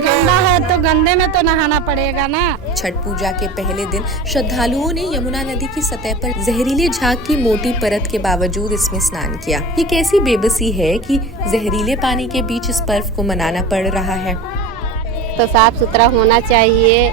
गंदा है तो गंदे में तो नहाना पड़ेगा ना। छठ पूजा के पहले दिन श्रद्धालुओं ने यमुना नदी की सतह पर जहरीले झाग की मोटी परत के बावजूद इसमें स्नान किया। ये कैसी बेबसी है कि जहरीले पानी के बीच इस पर्व को मनाना पड़ रहा है। तो साफ सुथरा होना चाहिए,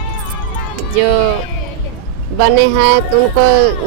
जो बने हैं तो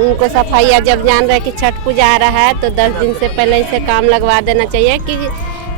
उनको सफाई, जब जान रहे कि छठ पूजा आ रहा है तो 10 दिन से पहले इसे काम लगवा देना चाहिए कि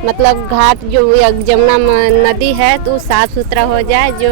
मतलब घाट जो यमुना नदी है तो साफ सुथरा हो जाए। जो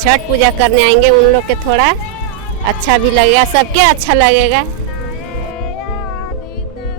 छठ पूजा करने आएंगे उन लोग के थोड़ा अच्छा भी लगेगा, सबके अच्छा लगेगा।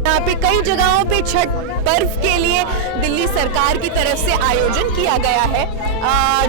यहाँ पे कई जगहों पे छठ पर्व के लिए दिल्ली सरकार की तरफ से आयोजन किया गया है।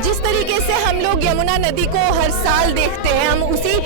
जिस तरीके से हम लोग यमुना नदी को हर साल देखते हैं, हम उसी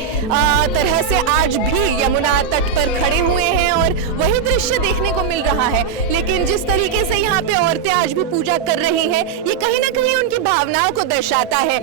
तरह से आज भी यमुना तट पर खड़े हुए हैं और वही दृश्य देखने को मिल रहा है। लेकिन जिस तरीके से यहाँ पे औरतें आज भी पूजा कर रही हैं, ये कहीं ना कहीं उनकी भावनाओं को दर्शाता है।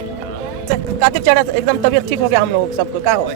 कार्तिक चढ़ा एकदम तबीयत ठीक हो गया हम लोग सबको, का हो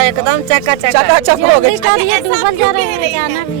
एकदम चकाचक हो गए।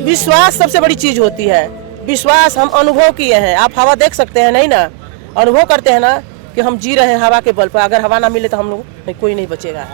विश्वास सबसे बड़ी चीज होती है, विश्वास हम अनुभव किए हैं। आप हवा देख सकते हैं नहीं ना, अनुभव करते हैं ना कि हम जी रहे हैं हवा के बल पर। अगर हवा ना मिले तो हम लोग कोई नहीं बचेगा,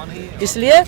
इसलिए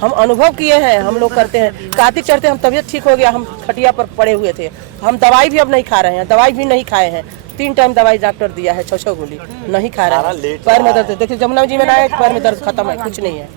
हम अनुभव किए हैं, हम लोग करते हैं। कार्तिक चढ़ते हम तबीयत ठीक हो गया, हम खटिया पर पड़े हुए थे। हम दवाई भी अब नहीं खा रहे हैं, दवाई भी नहीं खाए हैं। 3 टाइम दवाई डॉक्टर दिया है, 6 गोली नहीं खा रहा है। पैर में दर्द, देखिए जमुना जी में ना है, पैर में दर्द खत्म है, कुछ नहीं है।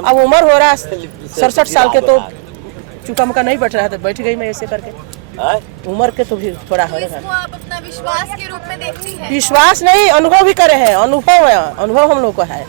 अब उम्र हो रहा है 67 साल के, तो चुका मुका नहीं बैठ रहा है तो बैठ गई मैं ऐसे करके। उम्र के तो भी थोड़ा हो रहा है। आप अपना विश्वास के रूप में देखती हैं? विश्वास नहीं, अनुभव भी करे हैं। अनुभव हम लोग को है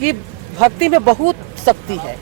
कि भक्ति में बहुत शक्ति है।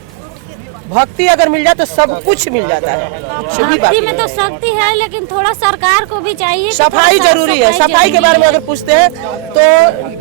भक्ति अगर मिल जाए तो सब कुछ मिल जाता है। भक्ति में तो शक्ति है, लेकिन थोड़ा सरकार को भी चाहिए, सफाई जरूरी है। सफाई के बारे में अगर पूछते हैं तो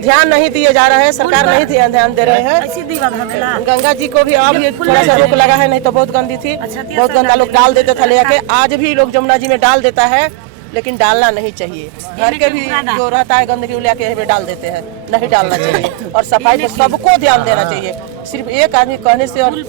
ध्यान नहीं दिया जा रहा है, सरकार नहीं ध्यान दे रहे हैं। गंगा जी को भी अब ये थोड़ा सा रोक लगा है, नहीं तो बहुत गंदी थी, बहुत गंदा लोग डाल देते थे लेके। आज भी लोग जमुना जी में डाल देता है, लेकिन डालना नहीं चाहिए। घर के भी जो रहता है गंदगी लेके डाल देते हैं, नहीं डालना चाहिए। और सफाई पर सबको ध्यान देना चाहिए। सिर्फ एक आदमी कहने से और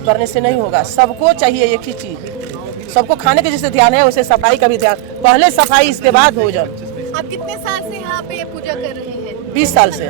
करने से नहीं होगा, सबको चाहिए एक ही चीज। सबको खाने के जैसे ध्यान है वैसे सफाई का भी ध्यान, पहले सफाई इसके बाद भोजन। आप कितने साल से यहाँ पे पूजा कर रही हैं? 20 साल से।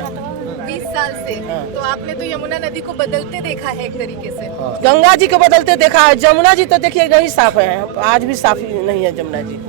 20 साल से। तो आपने तो यमुना नदी को बदलते देखा है एक तरीके से। गंगा जी को बदलते देखा है, जमुना जी तो देखिए नहीं साफ है, आज भी साफ नहीं है जमुना जी।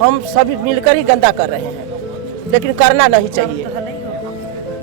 हम सभी मिलकर ही गंदा कर रहे हैं, लेकिन करना नहीं चाहिए।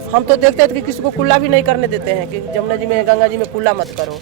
हम तो देखते हैं कि किसी को कुल्ला भी नहीं करने देते हैं कि जमुना जी में गंगा जी में कुल्ला मत करो।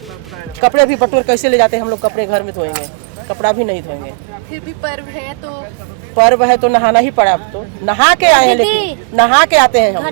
कपड़े भी बटोर कैसे ले जाते हैं हम लोग, कपड़े घर में धोएंगे, कपड़ा भी नहीं धोएंगे। फिर भी पर्व है तो नहाना ही पड़ा। अब तो नहा के आए हैं, लेकिन नहा के आते हैं हम,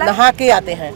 नहा के आते हैं।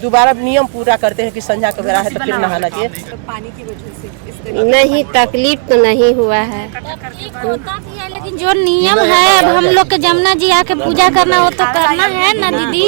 दोबारा नियम पूरा करते हैं कि संध्या का बेरा है तो फिर नहाना चाहिए। पानी की वजह से नहीं, तकलीफ तो नहीं हुआ है, लेकिन जो नियम है अब हम लोग के जमुना जी आके पूजा करना हो तो करना है ना दीदी।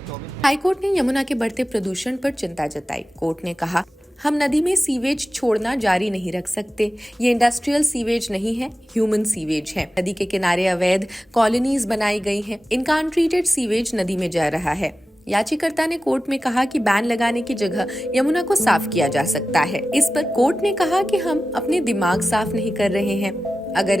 हाईकोर्ट ने यमुना के बढ़ते प्रदूषण पर चिंता जताई। कोर्ट ने कहा, हम नदी में सीवेज छोड़ना जारी नहीं रख सकते। ये इंडस्ट्रियल सीवेज नहीं है, ह्यूमन सीवेज है। नदी के किनारे अवैध कॉलोनीज बनाई गई हैं। इनका अनट्रीटेड सीवेज नदी में जा रहा है। याचिकाकर्ता ने कोर्ट में कहा कि बैन लगाने की जगह यमुना को साफ किया जा सकता है। इस पर कोर्ट ने कहा कि हम अपने दिमाग साफ नहीं कर रहे हैं। अगर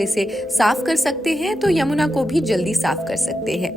इसे साफ कर सकते हैं तो यमुना को भी जल्दी साफ कर सकते हैं।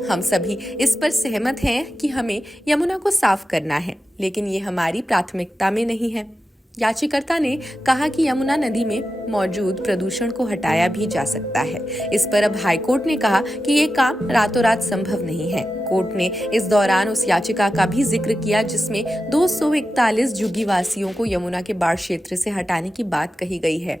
हम सभी इस पर सहमत हैं कि हमें यमुना को साफ करना है, लेकिन ये हमारी प्राथमिकता में नहीं है। याचिकाकर्ता ने कहा कि यमुना नदी में मौजूद प्रदूषण को हटाया भी जा सकता है। इस पर अब हाईकोर्ट ने कहा कि ये काम रातों रात संभव नहीं है। कोर्ट ने इस दौरान उस याचिका का भी जिक्र किया जिसमें 241 झुग्गी वासियों को यमुना के बाढ़ क्षेत्र से हटाने की बात कही गई है।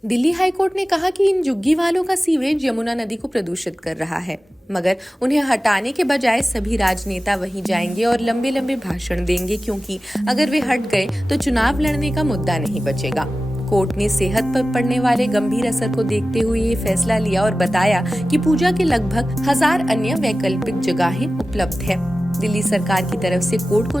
दिल्ली हाईकोर्ट ने कहा कि इन झुग्गी वालों का सीवेज यमुना नदी को प्रदूषित कर रहा है, मगर उन्हें हटाने के बजाय सभी राजनेता वहीं जाएंगे और लंबे लंबे भाषण देंगे, क्योंकि अगर वे हट गए तो चुनाव लड़ने का मुद्दा नहीं बचेगा। कोर्ट ने सेहत पर पड़ने वाले गंभीर असर को देखते हुए ये फैसला लिया और बताया कि पूजा के लगभग 1000 अन्य वैकल्पिक जगहें उपलब्ध है। दिल्ली सरकार की तरफ से कोर्ट को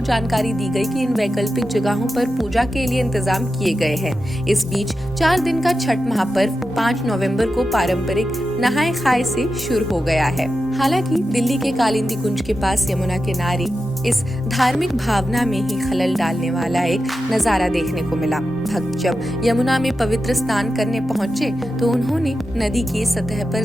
जानकारी दी गई कि इन वैकल्पिक जगहों पर पूजा के लिए इंतजाम किए गए हैं। इस बीच 4 दिन का छठ महापर्व 5 नवंबर को पारंपरिक नहाए खाए से शुरू हो गया है। हालांकि दिल्ली के कालिंदी कुंज के पास यमुना किनारे इस धार्मिक भावना में ही खलल डालने वाला एक नजारा देखने को मिला। भक्त जब यमुना में पवित्र स्नान करने पहुंचे तो उन्होंने नदी की सतह पर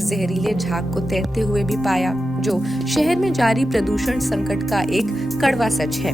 जहरीले झाग को तैरते हुए भी पाया, जो शहर में जारी प्रदूषण संकट का एक कड़वा सच है।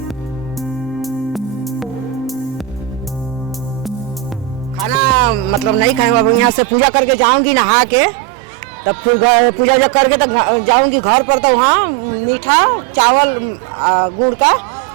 खाना मतलब नहीं खाएंगे, अब यहाँ से पूजा करके जाऊंगी नहा के, तब फिर पूजा जब करके तब जाऊंगी घर पर, तो वहाँ मीठा चावल गुड़ का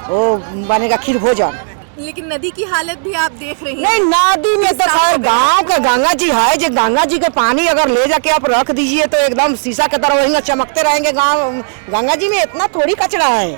वो बनेगा, खीर भोजन। लेकिन नदी की हालत भी आप देख रही हैं। नहीं, नदी में तो खैर गांव का गंगा जी है, जो गंगा जी के पानी अगर ले जाके आप रख दीजिए तो एकदम शीशा की तरह वही चमकते रहेंगे। गांव गंगा जी में इतना थोड़ी कचरा है।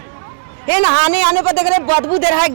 ये नहाने आने पर देख रहे बदबू दे रहा है,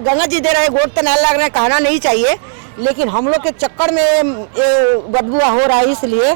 गंगा जी दे रहे, गोट तो नहीं लग रहा है, कहना नहीं चाहिए, लेकिन हम लोग के चक्कर में ये बदबू हो रहा है। इसलिए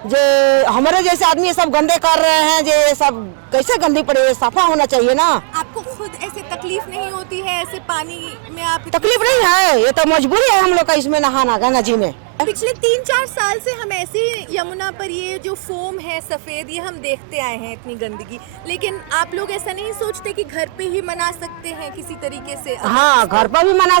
जो हमारे जैसे आदमी ये सब गंदे कर रहे हैं, जो ये सब कैसे गंदी पड़े, साफा होना चाहिए ना। आपको खुद ऐसे तकलीफ नहीं होती है ऐसे पानी में? आप तकलीफ नहीं है, ये तो मजबूरी है हम लोग का इसमें नहाना गंगा जी में। पिछले 3-4 साल से हम ऐसे यमुना पर ये जो फोम है सफेद, ये हम देखते आए हैं, इतनी गंदगी। लेकिन आप लोग ऐसा नहीं सोचते कि घर पे ही मना सकते हैं किसी तरीके से? हाँ, घर पर भी मना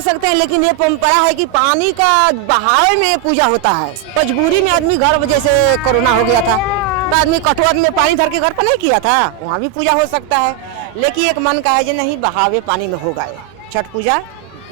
सकते हैं, लेकिन ये परंपरा है कि पानी का बहाव में पूजा होता है। मजबूरी में आदमी घर, जैसे कोरोना हो गया था तो आदमी कठोर में पानी धर के घर पर नहीं किया था, वहाँ भी पूजा हो सकता है। लेकिन एक मन का है जो नहीं, बहावे पानी में होगा, छठ पूजा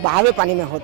बहावे पानी में हो।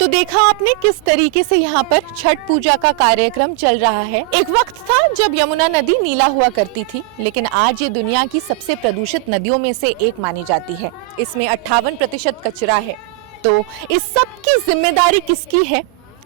तो देखा आपने किस तरीके से यहाँ पर छठ पूजा का कार्यक्रम चल रहा है। एक वक्त था जब यमुना नदी नीला हुआ करती थी, लेकिन आज ये दुनिया की सबसे प्रदूषित नदियों में से एक मानी जाती है। इसमें 58% कचरा है। तो इस सब की जिम्मेदारी किसकी है?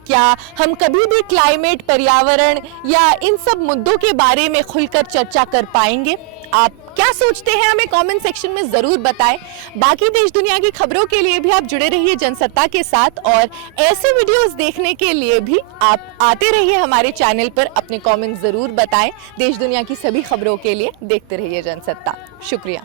क्या हम कभी भी क्लाइमेट, पर्यावरण या इन सब मुद्दों के बारे में खुलकर चर्चा कर पाएंगे? आप क्या सोचते हैं हमें कमेंट सेक्शन में जरूर बताएं। बाकी देश दुनिया की खबरों के लिए भी आप जुड़े रहिए जनसत्ता के साथ, और ऐसे वीडियोस देखने के लिए भी आप आते रहिए हमारे चैनल पर। अपने कमेंट जरूर बताएं। देश दुनिया की सभी खबरों के लिए देखते रहिए जनसत्ता। शुक्रिया।